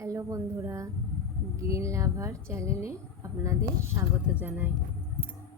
Hello বন্ধুরা, green লাভার চ্যানেলে আপনাদের স্বাগত জানাই।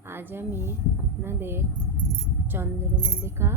আজ আমি আপনাদের চন্দ্রমল্লিকা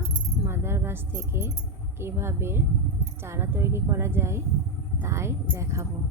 মাদার গাছ থেকে কীভাবে চারা তৈরি করা যায় তাই দেখাবো।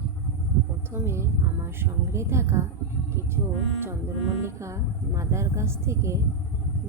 প্রথমে আমার সঙ্গে থাকা কিছু চন্দ্রমল্লিকা মাদার গাছ থেকে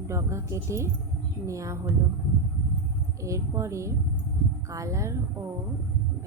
ডগা কেটে নেওয়া হলো। এরপরে কালার ও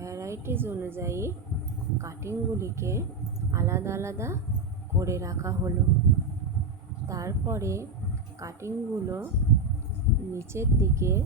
ভ্যারাইটিস অনুযায়ী কাটিংগুলিকে আলাদা আলাদা করে রাখা হলো। তারপরে কাটিংগুলো নিচের দিকে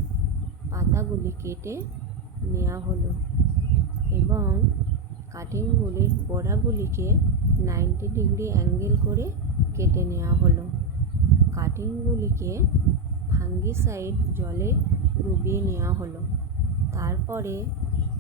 পাতাগুলি কেটে নেওয়া হলো এবং কাটিংগুলির গোড়াগুলিকে 90 ডিগ্রি অ্যাঙ্গেল করে কেটে নেওয়া হলো। কাটিংগুলিকে ফাঙ্গিসাইড জলে ডুবিয়ে নেওয়া হলো। তারপরে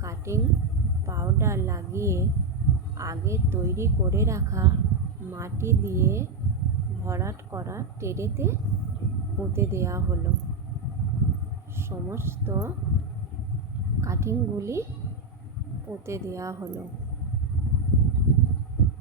কাটিং পাউডার লাগিয়ে আগে তৈরি করে রাখা মাটি দিয়ে ভরাট করা ট্রেতে পুঁতে দেওয়া হলো। সমস্ত কাটিংগুলি পুঁতে দেওয়া হলো।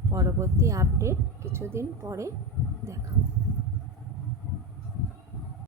পরবর্তী আপডেট কিছুদিন পরে দেখাবো।